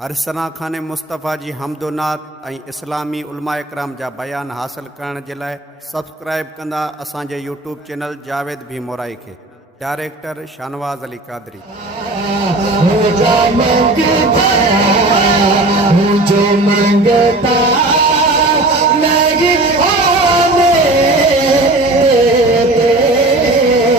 हर सना खाने मुस्तफ़ा जी हमदोनात ऐं इस्लामी उलमा इकराम जा बयान हासिल करण जे लाइ सब्सक्राइब कंदा असांजे यूट्यूब चैनल जावेद भी मोराई खे। डायरेक्टर शानवाज़ अली कादरी।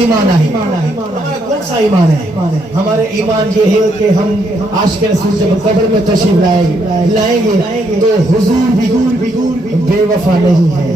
ईमान है, हमारा कौन सा ईमान है? हमारे ईमान ये है कि हम आशिक़ रसूल जब कब्र में तशरीफ लाएंगे तो हुजूर भी बेवफा नहीं है,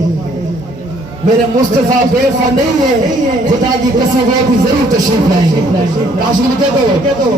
मेरे मुस्तफा बेवफा नहीं है। खुदा की कसम वो भी जरूर तशरीफ लाएंगे। आशिक़ कह दो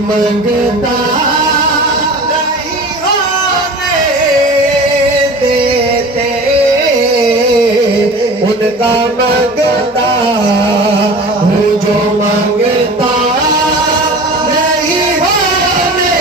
मंगता नहीं होने देते, उनका मंगता हूँ जो मंगता नहीं होने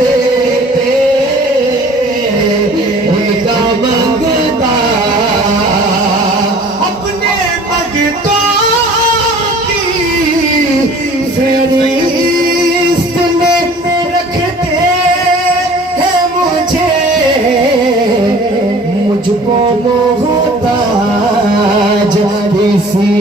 देते, उनका मंगता अपने मंगतों की फेरी मुझको मोहताज किसी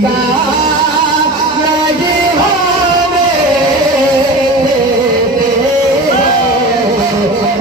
का नहीं होने देते,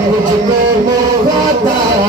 मुझको मोहताज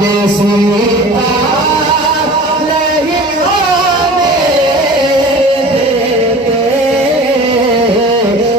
किसी का नहीं होने देते,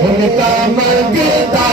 उनका मंगता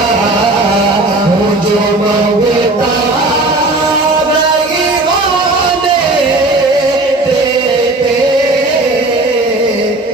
हूँ जो मंगता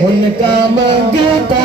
उनका मंगता